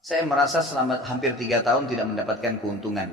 Saya merasa selama hampir 3 tahun tidak mendapatkan keuntungan.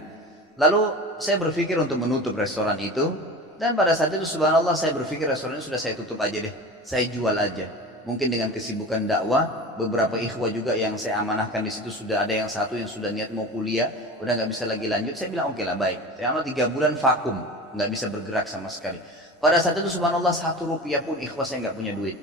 Lalu saya berpikir untuk menutup restoran itu. Dan pada saat itu subhanallah saya berpikir restoran ini sudah saya tutup aja deh. Saya jual aja. Mungkin dengan kesibukan dakwah, beberapa ikhwah juga yang saya amanahkan di situ sudah ada yang satu yang sudah niat mau kuliah, udah nggak bisa lagi lanjut. Saya bilang oke lah baik. Selama 3 bulan vakum, nggak bisa bergerak sama sekali. Pada saat itu subhanallah 1 rupiah pun ikhwah saya nggak punya duit.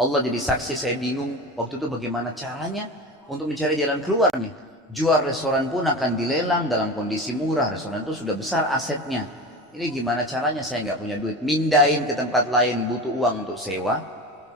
Allah jadi saksi, saya bingung waktu itu bagaimana caranya untuk mencari jalan keluar nih. Jual restoran pun akan dilelang dalam kondisi murah. Restoran itu sudah besar asetnya. Ini gimana caranya, saya nggak punya duit. Mindahin ke tempat lain butuh uang untuk sewa,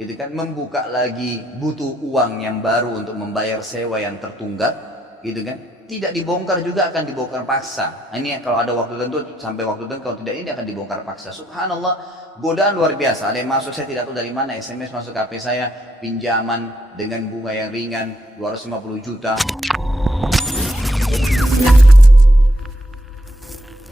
gitu kan. Membuka lagi butuh uang yang baru untuk membayar sewa yang tertunggak, gitu kan. Tidak dibongkar juga akan dibongkar paksa. Nah, ini kalau ada waktu tentu sampai waktu tentu, kalau tidak ini akan dibongkar paksa. Subhanallah, godaan luar biasa. Ada yang masuk saya tidak tahu dari mana, SMS masuk HP saya, pinjaman dengan bunga yang ringan 250 juta.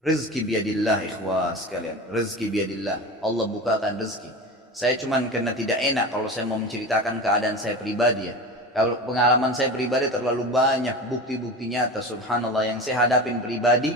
Rezeki biadillah ikhwah sekalian. Rezeki biadillah. Allah bukakan rezeki. Saya cuman karena tidak enak kalau saya mau menceritakan keadaan saya pribadi ya. Kalau pengalaman saya pribadi terlalu banyak bukti-bukti nyata subhanallah yang saya hadapin pribadi.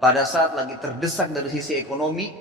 Pada saat lagi terdesak dari sisi ekonomi,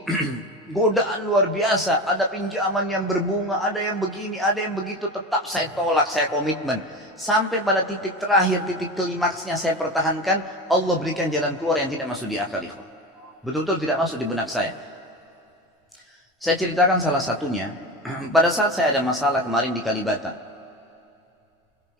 godaan luar biasa. Ada pinjaman yang berbunga, ada yang begini, ada yang begitu. Tetap saya tolak, saya komitmen. Sampai pada titik terakhir, titik klimaksnya saya pertahankan. Allah berikan jalan keluar yang tidak masuk di akal ikhwan. Betul-betul tidak masuk di benak saya. Saya ceritakan salah satunya. Pada saat saya ada masalah kemarin di Kalibata.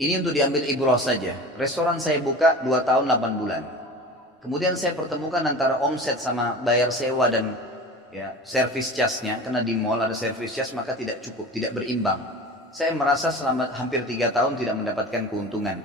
Ini untuk diambil ibrah saja. Restoran saya buka 2 tahun 8 bulan. Kemudian saya pertemukan antara omset sama bayar sewa dan ya, servis jasnya. Karena di mall ada servis jas maka tidak cukup, tidak berimbang. Saya merasa selama hampir 3 tahun tidak mendapatkan keuntungan.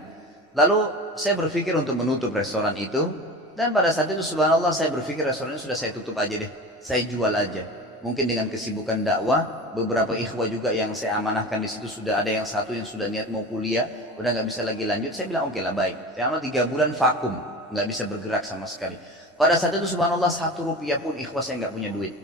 Lalu saya berpikir untuk menutup restoran itu. Dan pada saat itu subhanallah saya berpikir restoran ini sudah saya tutup aja deh. Saya jual aja. Mungkin dengan kesibukan dakwah, beberapa ikhwah juga yang saya amanahkan di situ sudah ada yang satu yang sudah niat mau kuliah, udah nggak bisa lagi lanjut. Saya bilang oke lah baik. Selama 3 bulan vakum, nggak bisa bergerak sama sekali. Pada saat itu subhanallah 1 rupiah pun ikhwah saya nggak punya duit.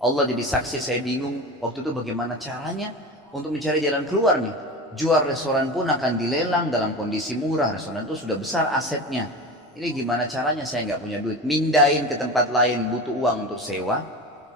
Allah jadi saksi, saya bingung waktu itu bagaimana caranya untuk mencari jalan keluar nih. Jual restoran pun akan dilelang dalam kondisi murah. Restoran itu sudah besar asetnya. Ini gimana caranya, saya nggak punya duit. Mindahin ke tempat lain butuh uang untuk sewa,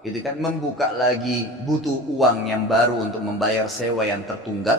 gitu kan. Membuka lagi butuh uang yang baru untuk membayar sewa yang tertunggak,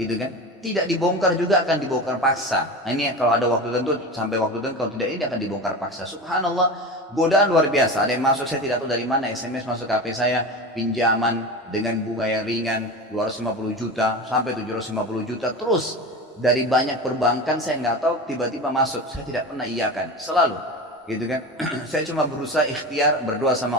gitu kan. Tidak dibongkar juga akan dibongkar paksa. Nah, ini kalau ada waktu tentu sampai waktu tentu, kalau tidak ini akan dibongkar paksa. Subhanallah, godaan luar biasa. Ada yang masuk saya tidak tahu dari mana, SMS masuk HP saya, pinjaman dengan bunga yang ringan 250 juta sampai 750 juta terus. Dari banyak perbankan saya nggak tahu tiba-tiba masuk, saya tidak pernah iyakan, selalu gitu kan. Saya cuma berusaha ikhtiar, berdoa sama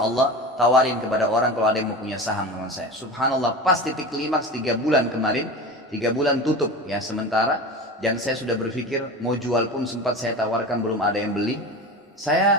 Allah, tawarin kepada orang kalau ada yang mau punya saham dengan saya. Subhanallah, pas titik klimaks 3 bulan kemarin, 3 bulan tutup ya sementara, dan saya sudah berpikir mau jual pun sempat saya tawarkan, belum ada yang beli. Saya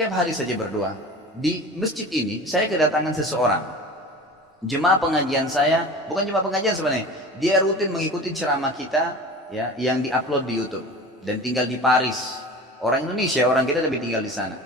tiap hari saja berdoa. Di masjid ini saya kedatangan seseorang, jemaah pengajian saya, bukan jemaah pengajian sebenarnya, dia rutin mengikuti ceramah kita ya, yang diupload di YouTube, dan tinggal di Paris. Orang Indonesia, orang kita tapi tinggal di sana.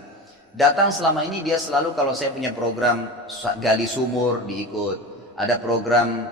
Datang selama ini dia selalu kalau saya punya program gali sumur diikut, ada program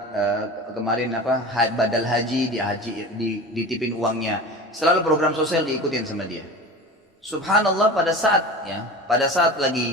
kemarin apa badal haji, ditipin uangnya, selalu program sosial diikutin sama dia. Subhanallah, pada saat lagi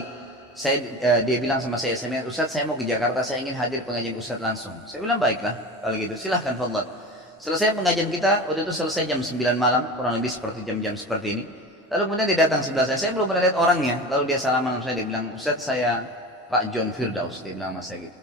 dia bilang sama saya, Ustaz saya mau ke Jakarta, saya ingin hadir pengajian Ustaz langsung. Saya bilang baiklah kalau gitu, silahkan fadhal. Selesai pengajian kita, waktu itu selesai jam 9 malam, kurang lebih seperti jam-jam seperti ini. Lalu kemudian dia datang sebelah saya belum pernah lihat orangnya. Lalu dia salaman sama saya, dia bilang, Ustaz saya Pak John Firdaus, dia bilang sama saya gitu.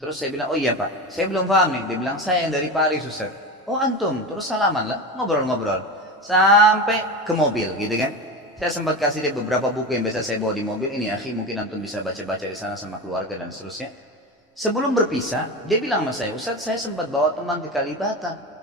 Terus saya bilang, oh iya Pak, saya belum paham nih. Dia bilang, saya yang dari Paris Ustaz. Oh antum, terus salaman lah, ngobrol-ngobrol. Sampai ke mobil gitu kan. Saya sempat kasih dia beberapa buku yang biasa saya bawa di mobil. Ini akhi, mungkin antum bisa baca-baca di sana sama keluarga dan seterusnya. Sebelum berpisah, dia bilang sama saya, Ustaz saya sempat bawa teman ke Kalibata.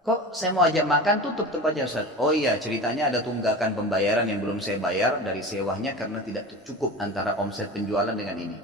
Kok saya mau ajak makan, tutup tempatnya Ustaz. Oh iya, ceritanya ada tunggakan pembayaran yang belum saya bayar dari sewanya karena tidak cukup antara omset penjualan dengan ini.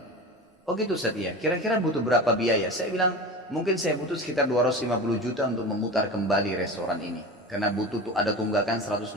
Oh gitu Ustaz, iya. Kira-kira butuh berapa biaya? Saya bilang, mungkin saya butuh sekitar 250 juta untuk memutar kembali restoran ini. Karena butuh tuh ada tunggakan 168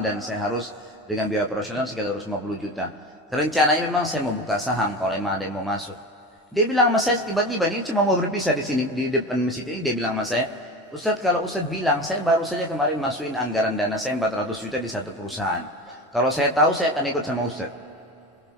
dan saya harus dengan biaya operasional sekitar 250 juta. Rencananya memang saya mau buka saham kalau emang ada yang mau masuk. Dia bilang sama saya tiba-tiba, ini cuma mau berpisah di sini di depan masjid ini, dia bilang sama saya, Ustadz, kalau Ustadz bilang, saya baru saja kemarin masukin anggaran dana saya 400 juta di satu perusahaan. Kalau saya tahu saya akan ikut sama Ustadz.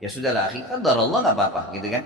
Ya sudahlah, akhi, qadarullah nggak apa-apa gitu kan.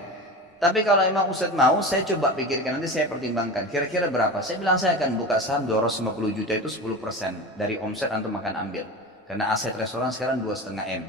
Tapi kalau emang Ustadz mau, saya coba pikirkan, nanti saya pertimbangkan kira-kira berapa. Saya bilang saya akan buka saham 250 juta, itu 10% dari omset antum akan ambil. Karena aset restoran sekarang 2,5 M.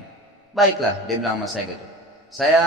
Baiklah, dia bilang sama saya gitu. Saya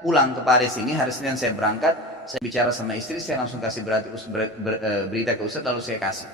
pulang ke Paris ini, hari Senin saya berangkat, saya bicara sama istri, saya langsung kasih berita ke Ustadz, lalu saya kasih.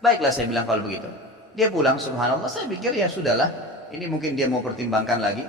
Baiklah, saya bilang kalau begitu. Dia pulang, subhanallah, saya pikir ya sudahlah, ini mungkin dia mau pertimbangkan lagi.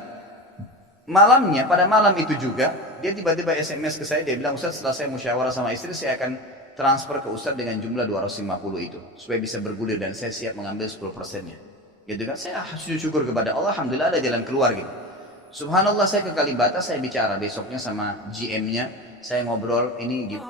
Malamnya, pada malam itu juga, dia tiba-tiba SMS ke saya, dia bilang, Ustadz, setelah saya musyawarah sama istri, saya akan transfer ke Ustadz dengan jumlah 250 itu, supaya bisa bergulir dan saya siap mengambil 10%-nya. Gitu kan, saya sujud syukur kepada Allah, alhamdulillah ada jalan keluar gitu. Subhanallah, saya ke Kalibata, saya bicara besoknya sama GM-nya, saya ngobrol, ini gitu.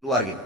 Keluar gitu.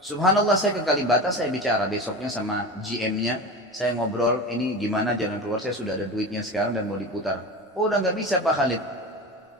Subhanallah, saya ke Kalibata, saya bicara besoknya sama GM-nya, saya ngobrol, ini gimana jalan keluar, saya sudah ada duitnya sekarang dan mau diputar. Oh, udah nggak bisa Pak Khalid,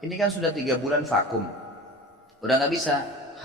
ini kan sudah 3 bulan vakum, udah nggak bisa,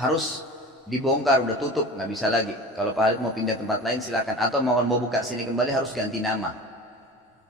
harus dibongkar, udah tutup, nggak bisa lagi. Kalau Pak Khalid mau pindah tempat lain silakan, atau mau buka sini kembali harus ganti nama.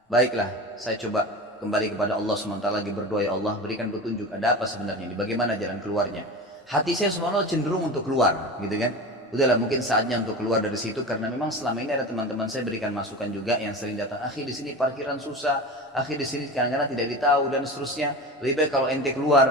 Baiklah, saya coba kembali kepada Allah SWT, lagi berdoa, ya Allah berikan petunjuk, ada apa sebenarnya ini, bagaimana jalan keluarnya. Hati saya subhanallah cenderung untuk keluar gitu kan. Udahlah, mungkin saatnya untuk keluar dari situ, karena memang selama ini ada teman-teman saya berikan masukan juga yang sering datang, akhi di sini parkiran susah, akhi di sini kadang-kadang tidak ditahu dan seterusnya, lebih baik kalau ente keluar.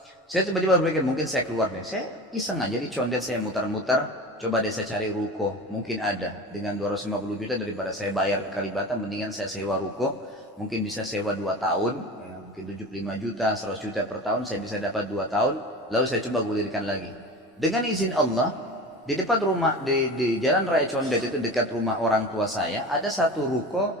Saya tiba-tiba berpikir mungkin saya keluar deh, saya iseng aja di condet, saya mutar-mutar, coba deh saya cari ruko, mungkin ada dengan 250 juta daripada saya bayar ke Kalibata, mendingan saya sewa ruko, mungkin bisa sewa 2 tahun, ya, mungkin 75 juta, 100 juta per tahun, saya bisa dapat 2 tahun, lalu saya coba gulirkan lagi. Dengan izin Allah, di depan rumah, di Jalan Raya Condet itu dekat rumah orang tua saya, ada satu ruko,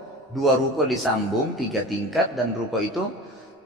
2 ruko disambung, 3 tingkat, dan ruko itu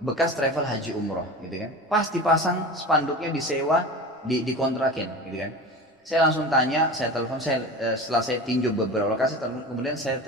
bekas travel haji umroh, gitu kan. Pas dipasang spanduknya disewa, dikontrakin, gitu kan. Saya langsung tanya, saya telepon, setelah saya tinjau beberapa lokasi, kemudian saya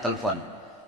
telepon.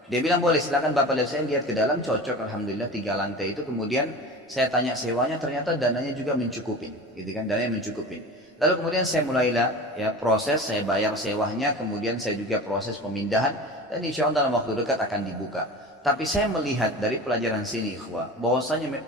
Dia bilang boleh, silakan Bapak lihat, saya lihat ke dalam, cocok, alhamdulillah 3 lantai itu. Kemudian saya tanya sewanya, ternyata dananya juga mencukupin, gitu kan, dananya mencukupin. Lalu kemudian saya mulailah ya proses, saya bayar sewanya, kemudian saya juga proses pemindahan, dan insya Allah dalam waktu dekat akan dibuka. Tapi saya melihat dari pelajaran sini, ikhwah, bahwasanya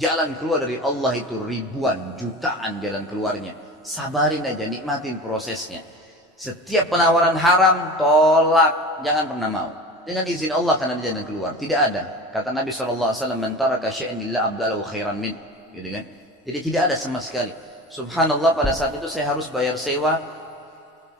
jalan keluar dari Allah itu ribuan, jutaan jalan keluarnya. Sabarin aja, nikmatin prosesnya. Setiap penawaran haram, tolak, jangan pernah mau. Dengan izin Allah akan ada jalan keluar. Tidak ada. Kata Nabi SAW, "Man taraka syai'an lillah abdalahu khairan min." Gitu kan? Jadi tidak ada sama sekali. Subhanallah, pada saat itu saya harus bayar sewa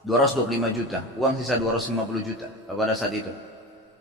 225 juta, uang sisa 250 juta pada saat itu.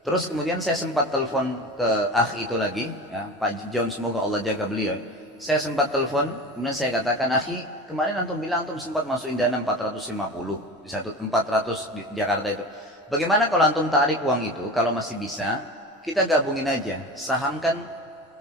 Terus kemudian saya sempat telepon ke akhi itu lagi, ya, Pak John, semoga Allah jaga beliau. Saya sempat telepon, kemudian saya katakan, akhi, kemarin antum bilang antum sempat masukin dana 450 di 400 di Jakarta itu. Bagaimana kalau antum tarik uang itu, kalau masih bisa, kita gabungin aja, sahamkan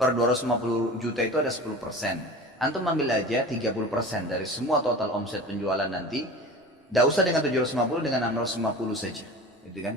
per 250 juta itu ada 10%. Antum ambil aja 30% dari semua total omset penjualan nanti. Tidak usah dengan 750, dengan 650 saja, gitu kan?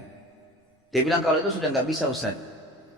Dia bilang kalau itu sudah nggak bisa Ustaz.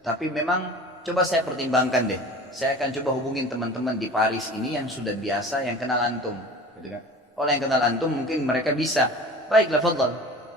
Tapi memang coba saya pertimbangkan deh. Saya akan coba hubungin teman-teman di Paris ini yang sudah biasa, yang kenal antum, gitu kan? Kalau yang kenal antum mungkin mereka bisa. Baiklah, fadhal.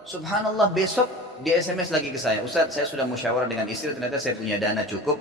Subhanallah, besok dia SMS lagi ke saya, Ustaz, saya sudah musyawarah dengan istri, ternyata saya punya dana cukup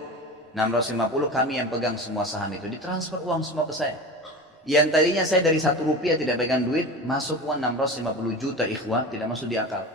650, kami yang pegang semua saham itu, ditransfer uang semua ke saya. Yang tadinya saya dari 1 rupiah tidak pegang duit, masuk uang 650 juta, ikhwah, tidak masuk di akal.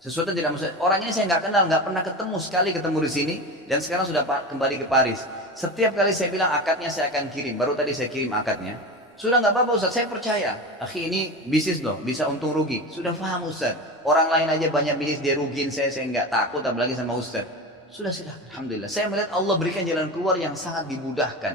Sesuatu yang tidak masuk. Orang ini saya nggak kenal, nggak pernah ketemu, sekali ketemu di sini, dan sekarang sudah kembali ke Paris. Setiap kali saya bilang akadnya saya akan kirim, baru tadi saya kirim akadnya. Sudah nggak apa-apa Ustaz, saya percaya. Akhi, ini bisnis loh, bisa untung rugi. Sudah paham Ustaz. Orang lain aja banyak bisnis dia rugiin saya nggak takut, apalagi sama Ustaz. Sudah silakan, alhamdulillah. Saya melihat Allah berikan jalan keluar yang sangat dimudahkan.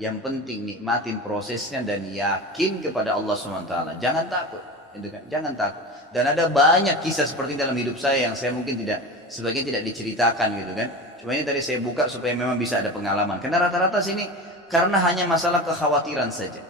Yang penting nikmatin prosesnya dan yakin kepada Allah SWT. Jangan takut, jangan takut. Dan ada banyak kisah seperti dalam hidup saya yang saya mungkin sebagian tidak diceritakan gitu kan. Cuma ini tadi saya buka supaya memang bisa ada pengalaman. Karena rata-rata sini karena hanya masalah kekhawatiran saja.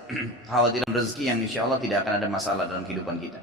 Khawatiran rezeki yang insya Allah tidak akan ada masalah dalam kehidupan kita.